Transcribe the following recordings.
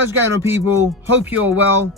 What's going on, people? Hope you're well.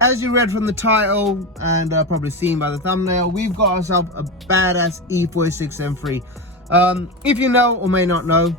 As you read from the title and probably seen by the thumbnail, we've got ourselves a badass E46 M3. If you know or may not know,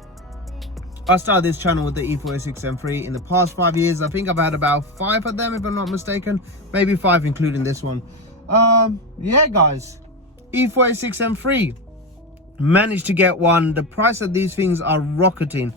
I started this channel with the E46 M3 in the past 5 years. I think I've had about 5 of them, if I'm not mistaken, maybe 5 including this one. Yeah guys, E46 M3, managed to get one. The price of these things are rocketing,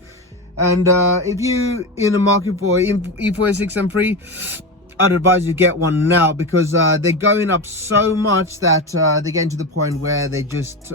and if you in the market for E46 M3, I'd advise you get one now, because they're going up so much that they're getting to the point where they just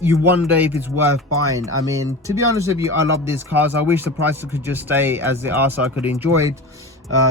you wonder if it's worth buying. I mean, to be honest with you, I love these cars. I wish the prices could just stay as they are so I could enjoy it,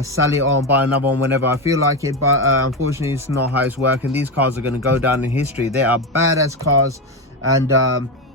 sell it on, buy another one whenever I feel like it, but unfortunately it's not how it's working. These cars are going to go down in history. They are badass cars, and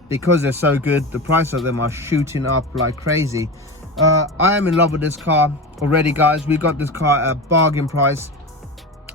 because they're so good, the price of them are shooting up like crazy. I am in love with this car already, guys. We got this car at a bargain price.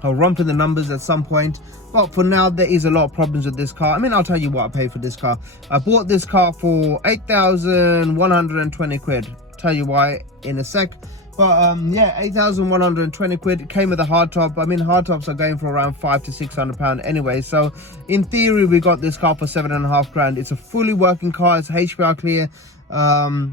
I'll run through the numbers at some point, but for now there is a lot of problems with this car. I mean, I'll tell you what I paid for this car. I bought this car for 8,120 quid. Tell you why in a sec. But yeah, 8,120 quid. It came with a hardtop. I mean, hardtops are going for around £500 to £600 anyway. So in theory, we got this car for 7.5 grand. It's a fully working car. It's HPR clear.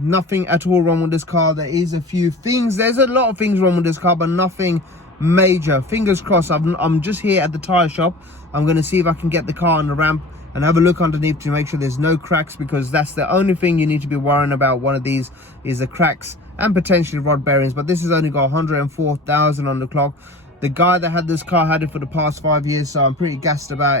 Nothing at all wrong with this car. There is a few things. There's a lot of things wrong with this car, but nothing major. Fingers crossed. I'm just here at the tire shop. I'm going to see if I can get the car on the ramp and have a look underneath to make sure there's no cracks, because that's the only thing you need to be worrying about. One of these is the cracks and potentially rod bearings, but this has only got 104,000 on the clock. The guy that had this car had it for the past 5 years, so I'm pretty gassed about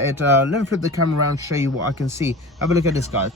it. Let me flip the camera around, show you what I can see. Have a look at this, guy.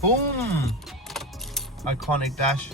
Boom! Iconic dash.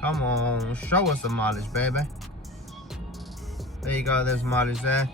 Come on, show us the mileage, baby. There you go, there's mileage there.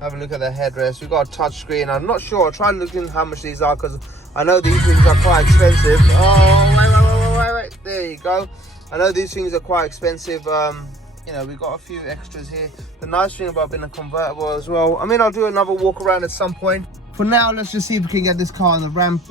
Have a look at the headrest. We've got a touch screen. I'm not sure. I'll try looking how much these are, because I know these things are quite expensive. Oh, wait. There you go. I know these things are quite expensive. You know, we've got a few extras here. The nice thing about being a convertible as well, I mean, I'll do another walk around at some point. For now, let's just see if we can get this car on the ramp.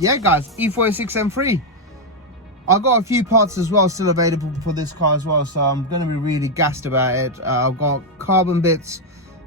Yeah guys, E46 M3. I've got a few parts as well still available for this car as well, so I'm going to be really gassed about it. I've got carbon bits.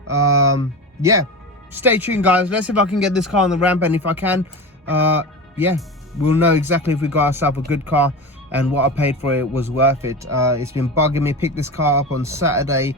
Yeah, stay tuned guys. Let's see if I can get this car on the ramp, and if I can, yeah, we'll know exactly if we got ourselves a good car and what I paid for it was worth it. It's been bugging me. Picked this car up on Saturday,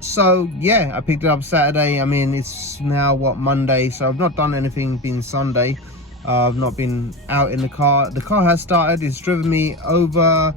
so yeah, I picked it up Saturday. I mean, it's now what, Monday, so I've not done anything been Sunday. I've not been out in the car. The car has started. It's driven me over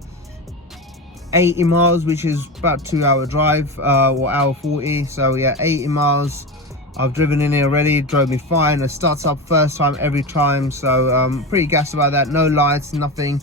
80 miles, which is about 2-hour drive, or hour 40. So yeah, 80 miles I've driven in here already. It drove me fine. It starts up first time every time, so pretty gassed about that. No lights, nothing.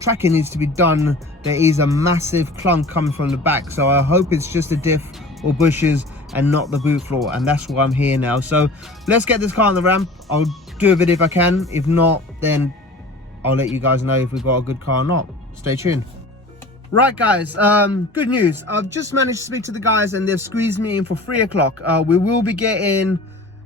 Tracking needs to be done. There is a massive clunk coming from the back, so I hope it's just a diff or bushes and not the boot floor, and that's why I'm here now. So let's get this car on the ramp. I'll do a video if I can. If not, then I'll let you guys know if we've got a good car or not. Stay tuned. Right guys, good news. I've just managed to speak to the guys and they've squeezed me in for 3 o'clock. We will be getting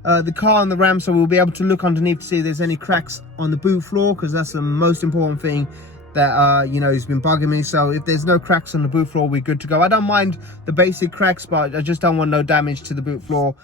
the car on the ramp, so we'll be able to look underneath to see if there's any cracks on the boot floor, because that's the most important thing that you know, has been bugging me. So if there's no cracks on the boot floor, we're good to go. I don't mind the basic cracks, but I just don't want no damage to the boot floor.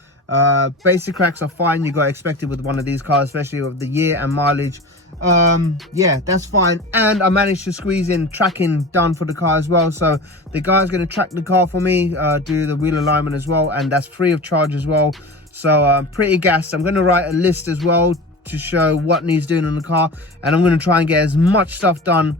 Basic cracks are fine. You got to expect it with one of these cars, especially with the year and mileage. Yeah, that's fine. And I managed to squeeze in tracking done for the car as well, so the guy's going to track the car for me, do the wheel alignment as well, and that's free of charge as well. So I'm pretty gassed. I'm going to write a list as well to show what needs doing on the car, and I'm going to try and get as much stuff done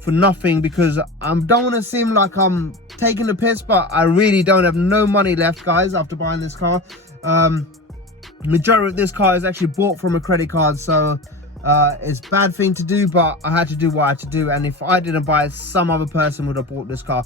for nothing, because I don't want to seem like I'm taking the piss, but I really don't have no money left, guys, after buying this car. Majority of this car is actually bought from a credit card, so it's a bad thing to do, but I had to do what I had to do. And if I didn't buy it, some other person would have bought this car.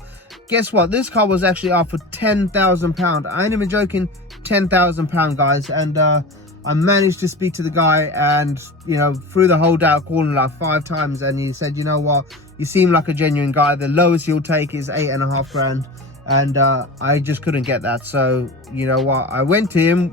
Guess what? This car was actually up for £10,000. I ain't even joking, £10,000, guys. And I managed to speak to the guy, and you know, through the whole day I called him like 5 times, and he said, you know what, you seem like a genuine guy. The lowest you'll take is 8.5 grand. And I just couldn't get that. So you know what, I went to him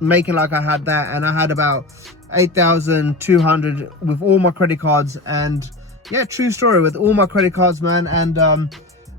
making like I had that, and I had about 8,200 with all my credit cards. And yeah, true story, with all my credit cards, man. And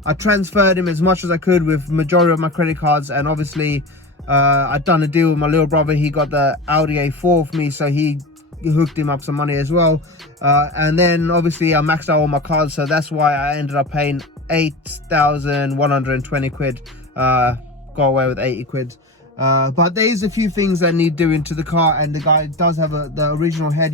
I transferred him as much as I could with majority of my credit cards, and obviously I'd done a deal with my little brother. He got the Audi A4 for me, so he hooked him up some money as well. And then obviously I maxed out all my cards, so that's why I ended up paying 8,120 quid. Got away with 80 quid. But there's a few things that need doing to the car, and the guy does have the original head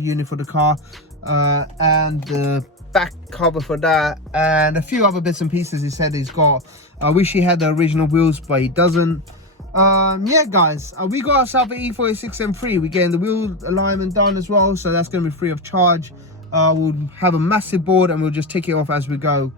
unit for the car, and the back cover for that, and a few other bits and pieces he said he's got. I wish he had the original wheels, but he doesn't. Yeah guys, we got ourselves an E46 M3. We're getting the wheel alignment done as well, so that's going to be free of charge. We'll have a massive board and we'll just tick it off as we go.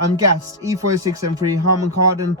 Ungassed E46 M3 Harman Kardon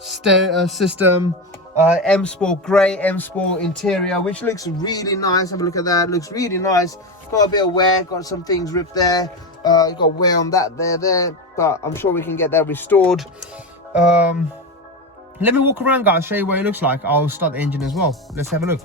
system, M Sport grey, M Sport interior, which looks really nice. Have a look at that, looks really nice. Got a bit of wear, got some things ripped there, got wear on that there, but I'm sure we can get that restored. Let me walk around guys, show you what it looks like. I'll start the engine as well. Let's have a look.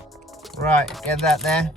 Right, get that there.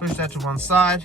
Push that to one side,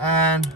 and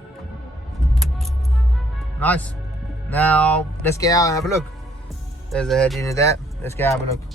nice. Now let's get out and have a look. There's the head unit there. Let's get out and have a look.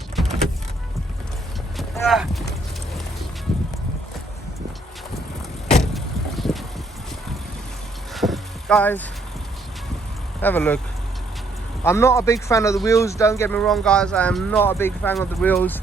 Guys, have a look. I'm not a big fan of the wheels, don't get me wrong guys, I am not a big fan of the wheels.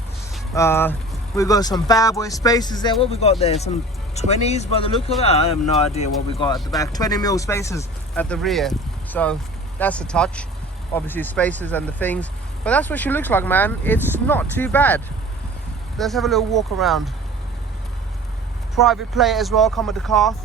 We've got some bad boy spacers there. What we got there? Some 20s by the look of it. I have no idea what we got at the back. 20mm spacers at the rear, so that's a touch. Obviously spacers and the things, but that's what she looks like, man. It's not too bad. Let's have a little walk around. Private plate as well come with the car.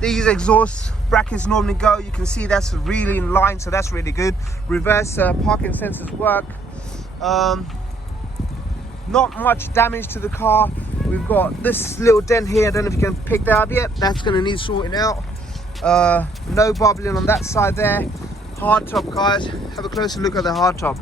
These exhaust brackets normally go, you can see that's really in line, so that's really good. Reverse parking sensors work. Not much damage to the car. We've got this little dent here, I don't know if you can pick that up yet. That's going to need sorting out. No bubbling on that side there. Hard top guys, have a closer look at the hard top.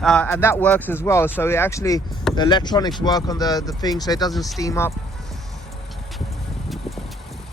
And that works as well, so it actually, the electronics work on the thing, so it doesn't steam up.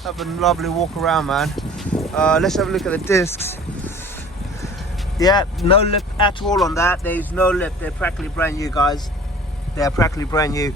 Have a lovely walk around, man. Let's have a look at the discs. Yeah, no lip at all on that. There's no lip. They're practically brand new, guys. They're practically brand new.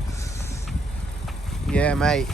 Yeah, mate.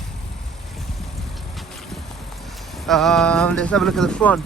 Let's have a look at the front.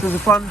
There's the front.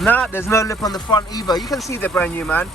Nah, there's no lip on the front either. You can see they're brand new, man.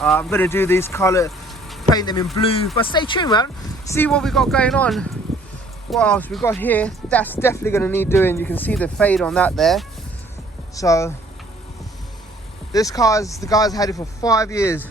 I'm gonna do these color, paint them in blue. But stay tuned, man. See what we got going on. What else we got here? That's definitely gonna need doing. You can see the fade on that there. So this the guy's had it for 5 years.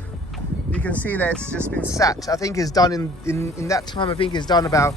You can see that it's just been sat. I think it's done in that time. I think it's done about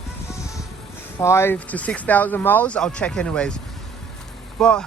5,000 to 6,000 miles. I'll check anyways. But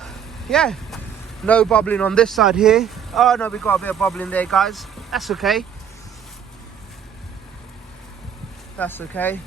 yeah, no bubbling on this side here. Oh no, we got a bit of bubbling there, guys. That's okay. That's okay.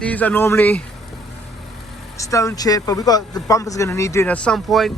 These are normally stone chip, but we got the bumper's going to need doing at some point.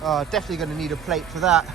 Definitely going to need a plate for that.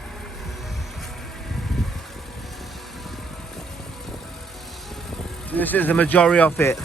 This is the majority of it.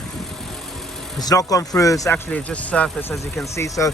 It's not gone through, it's actually just surface, as you can see, so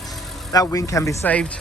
that wing can be saved.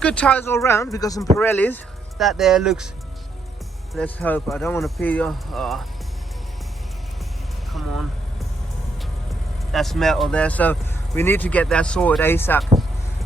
Good tires all around. We got some Pirellis. That there looks, let's hope, I don't want to peel your, come on, that's metal there, so we need to get that sorted ASAP,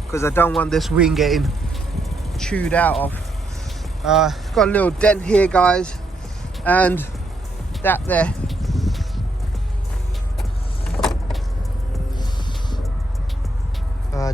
because I don't want this wing getting chewed out of. Got a little dent here, guys, and that there.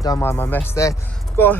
Don't mind my mess there. Got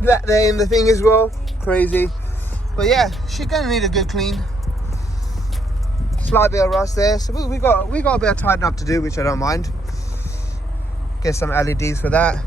that there in the thing as well. Crazy. But yeah, she's gonna need a good clean. Slight bit of rust there, so we got a bit of tidying up to do, which I don't mind. Get some LEDs for that.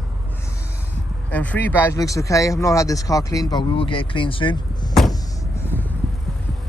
And free badge looks okay. I've not had this car cleaned, but we will get it clean soon.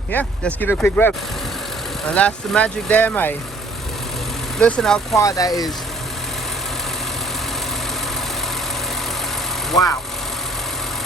Yeah, let's give it a quick rev. And that's the magic there, mate. Listen how quiet that is. Wow.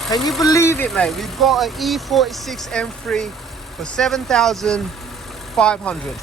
Can you believe it, mate? We've got an E46 M3 for 7,500.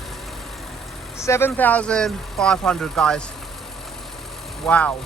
7,500, guys. Wow.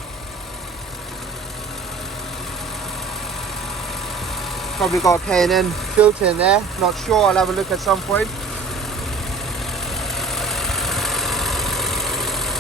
Probably got a K&N filter in there. Not sure. I'll have a look at some point.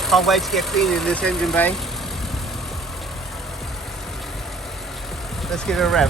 Can't wait to get clean in this engine bay. Let's give it a rev.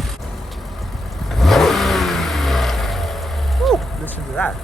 Woo, listen to that.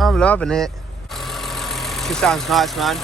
I'm loving it. She sounds nice, man.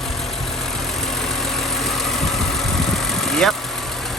Yep.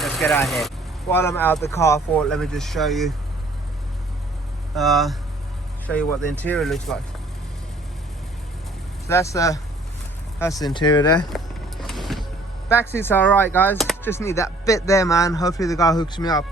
Let's get out here. While I'm out the car, let me just show you what the interior looks like. So that's the interior there. Back seats are alright, guys. Just need that bit there, man. Hopefully the guy hooks me up.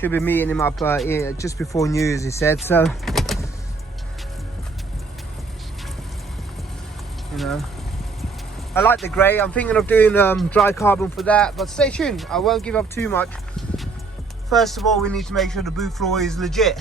Should be meeting him up just before New Year's, he said. So, you know, I like the grey. I'm thinking of doing dry carbon for that, but stay tuned. I won't give up too much. First of all, we need to make sure the boot floor is legit.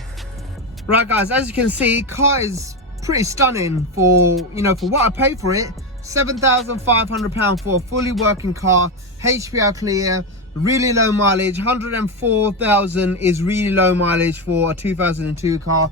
Right, guys, as you can see, car is pretty stunning for, you know, for what I paid for it. £7,500 for a fully working car, HPR clear, really low mileage. 104,000 is really low mileage for a 2002 car.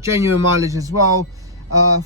Genuine mileage as well.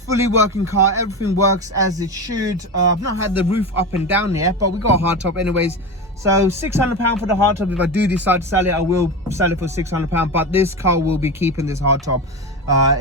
Fully working car, everything works as it should. I've not had the roof up and down yet, but we got a hardtop anyways. So £600 for the hardtop. If I do decide to sell it, I will sell it for £600, but this car will be keeping this hardtop.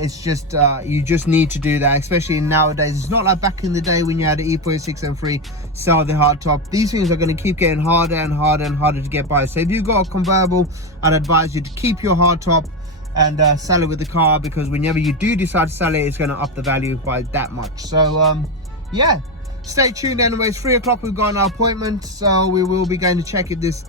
It's just you just need to do that, especially nowadays. It's not like back in the day when you had the E46 M3 sell the hardtop. These things are going to keep getting harder and harder and harder to get by. So if you've got a convertible, I'd advise you to keep your hardtop and sell it with the car, because whenever you do decide to sell it, it's going to up the value by that much. So yeah, stay tuned. Anyways, 3 o'clock we've got our appointment, so we will be going to check if there's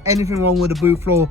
anything wrong with the boot floor.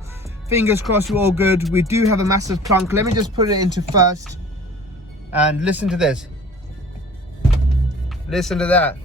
Fingers crossed we're all good. We do have a massive clunk. Let me just put it into first and listen to this. Listen to that.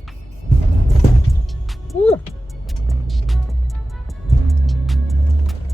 Woo.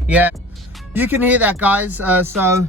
Yeah, you can hear that, guys. So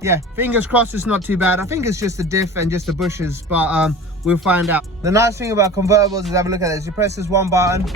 yeah, fingers crossed it's not too bad. I think it's just the diff and just the bushes, but we'll find out. The nice thing about convertibles is, have a look at this. You press this one button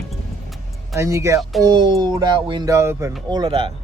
and you get all that window open, all of that,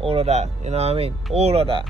you know what I mean? All of that.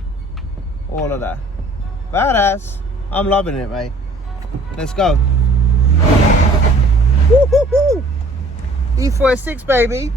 Badass. I'm loving it, mate. Let's go. Woo-hoo-hoo. E46, baby.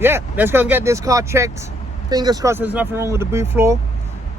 Yeah, let's go and get this car checked. Fingers crossed there's nothing wrong with the boot floor,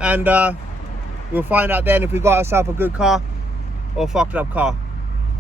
and we'll find out then if we got ourselves a good car or a fucked up car.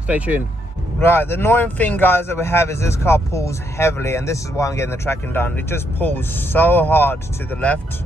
Stay tuned. Right, the annoying thing, guys, that we have is this car pulls heavily, and this is why I'm getting the tracking done. It just pulls so hard to the left,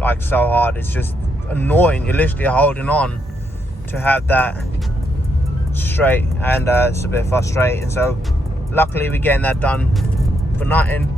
like so hard. It's just annoying. You're literally holding on to have that straight, and it's a bit frustrating. So luckily we're getting that done for nothing.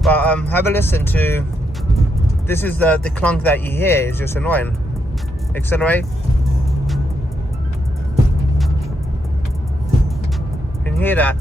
But have a listen to this. Is the clunk that you hear is just annoying. Accelerate. You can hear that.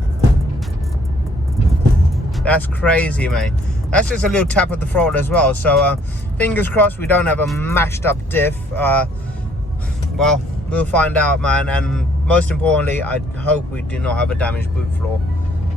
That's crazy, mate. That's just a little tap of the throttle as well. So fingers crossed we don't have a mashed up diff. Well, we'll find out, man. And most importantly, I hope we do not have a damaged boot floor.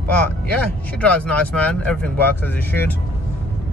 But yeah, she drives nice, man. Everything works as it should.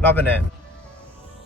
Loving it.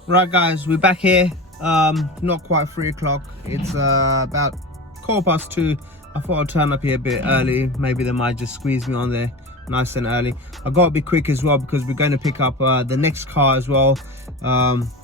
Right, guys, we're back here. Not quite 3 o'clock. It's about 2:15. I thought I'd turn up here a bit early. Maybe they might just squeeze me on there nice and early. I got to be quick as well, because we're going to pick up the next car as well,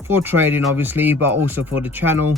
for trading obviously, but also for the channel.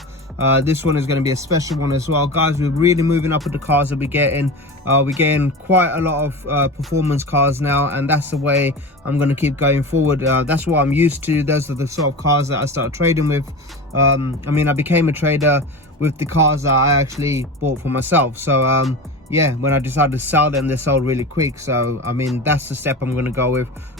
This one is going to be a special one as well, guys. We're really moving up with the cars that we're getting. We're getting quite a lot of performance cars now, and that's the way I'm going to keep going forward. That's what I'm used to. Those are the sort of cars that I started trading with. I mean, I became a trader with the cars that I actually bought for myself. So yeah, when I decided to sell them, they sold really quick. So I mean, that's the step I'm going to go with.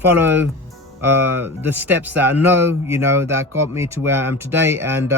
Follow the steps that I know, you know, that got me to where I am today. And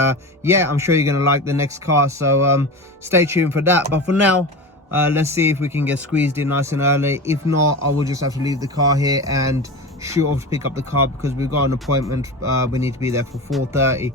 yeah, I'm sure you're gonna like the next car, so stay tuned for that. But for now, let's see if we can get squeezed in nice and early. If not, I will just have to leave the car here and shoot off to pick up the car, because we've got an appointment. We need to be there for 4:30,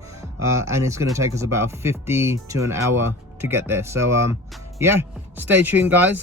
and it's going to take us about 50 to an hour to get there. So yeah, stay tuned guys,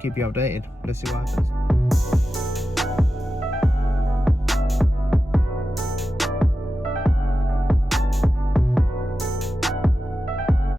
keep you updated. Let's see what happens.